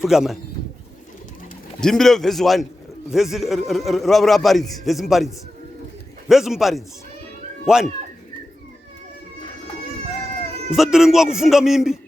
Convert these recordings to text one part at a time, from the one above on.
Fugama. Dimbiro verse 1. Verse Raparitz. Verse Mparitz. Verse Mparitz. 1. Usatirengwa kufunga mimbi.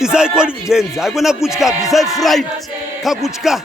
Isai confidence. Hakuna kuchika. Isai fright. Kakuchika.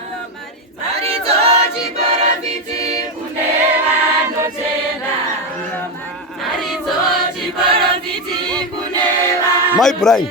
My brain.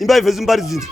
Imba verse Mparitz.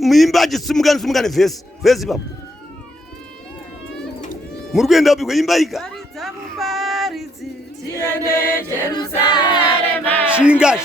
Muimba simukane verse. Verse baba. Murikuenda upiko imba ika. Tiende Jerusalem.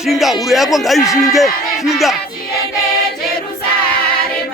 Shinga ure yako ngaishinge. Shinga. Tiende Jerusalem.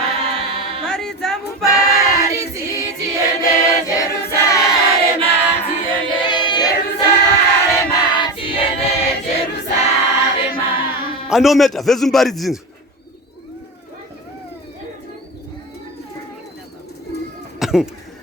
Paridza muparidzi tiende Jerusalem. Tiende Jerusalem. Tiende Jerusalem. Anometa verse Mparitz.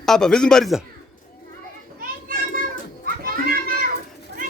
Apa verse Mparitz.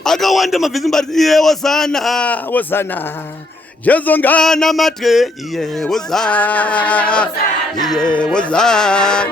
Akawanda mavhisi Mparitz. Iye wosana Jesu ngana mate. Iye wosana. Iye wosana.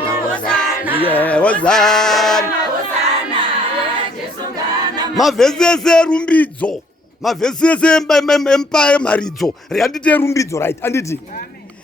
Iye wosana. Mavhesi ese rumbidzo. Mavhesi ese empaye maridzo. Handite rumbidzo right. Handiti.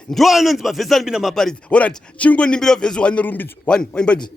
Ndo anonzi mavhesi anobina maparidzi. Alright. Chingo nimbira vhesi 1 rumbidzo. 1. Imbati.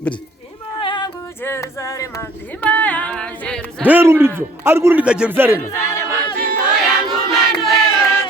Rumbidzo. Ari kurumbidza Jerusalem.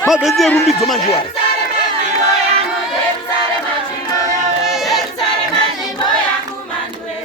Mavhesi erumbidzo manje wari.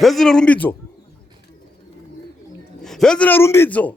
Vhesi rerumbidzo. Vhesi rerumbidzo.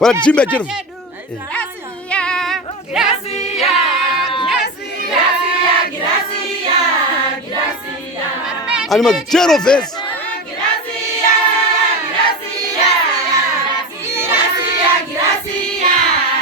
Wala chimba chero. Anima chero vhesi.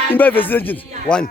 Imba verse 1.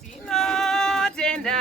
Tinotenda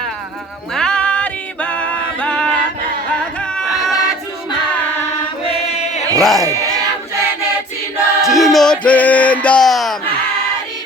Mwari Baba vakatuma wewe. Right. Tinotenda Mwari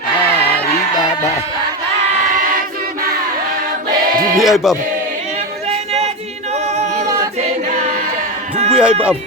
Baba vakatuma wewe. Ndubuyai baba. Ndubuyai baba.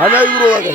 Ana yurovaka.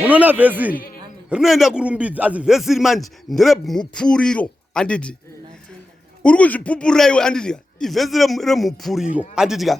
Munoona vhesi rinoenda kurumbidza asi vhesi manje ndere mupfuriro anditi. Uri kuzvipupurira iwe anditi. Ivhesi remupfuriro anditi.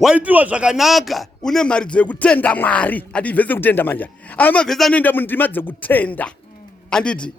Waitiwa zvakanaka une mari dzekutenda Mwari. Ati vhesi kutenda manje. Aya mavhesi anoenda mundima dzekutenda anditi.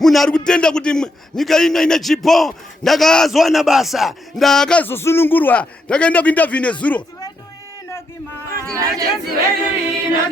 Munhu ari kutenda kuti nyika ino ine chipo, ndakazowana basa, ndakazosunungurwa, ndakaenda kuinterview nezuro.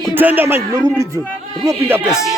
Kutenda manje norumbidzo rinopinda kwese.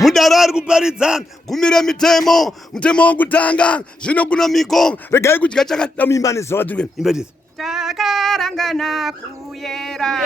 Mudaro ari kuparidza gumire mutemo wokutanga zvino kuno miko regai kudya chakada muimba nezuva tiri imba idzi. Takarangana kuyera.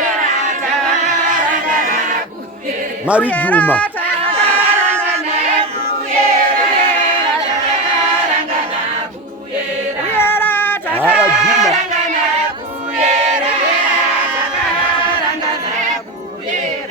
Mari Juma.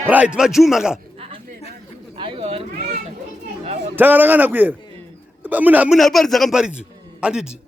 Right, vajuma ka. Takarangana kuyera. Muna paridza kamparidzo. Anditi.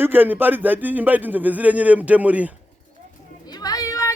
You can paridza imba itinzo vhesi nyire mutemori. Iwa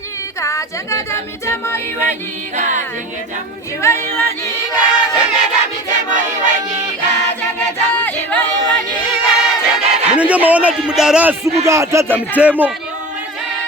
nyika, chengeta mitemo iwe nyika, chengeta mitemo iwe nyika, chengeta mitemo iwe nyika, chengeta mitemo iwe nyika, chengeta. Munenge maona kuti Mudaro asumuka atadza mitemo.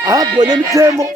Agone mitemo.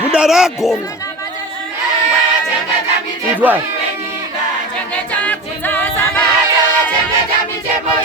Mudaro agonga. Idwa.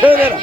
Terera.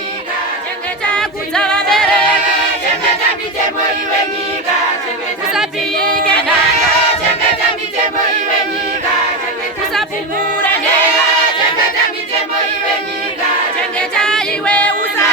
Iwe usa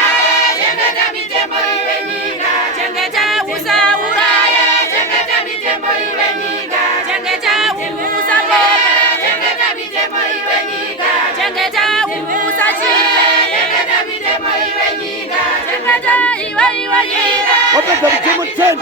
wapedza mitemo 10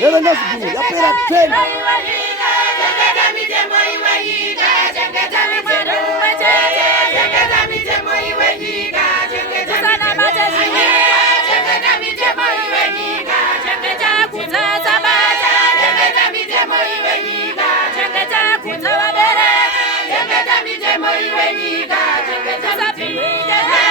verenga zigumo yapera 10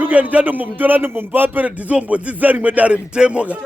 Yugeni chando mumtora nemumpapere disombo dzisari mwedare mtemo ka.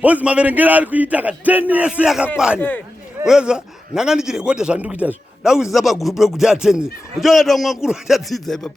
Bozi maverengera ari kuita ka 10 years yakakwana. Weza nanga ndichirekoda zvandikuita zvo. Dakuziza pa group yekuti a 10. Uchoona ta mwankuru achadzidza ipapa.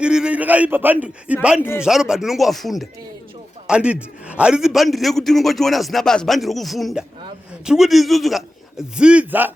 Iri rakaipa bandi ibandi zvaro bandi nongowafunda. Andidi. Harisi bandi rekuti unongochiona sina basa bandi rokufunda. Tikuti isusu ka dzidza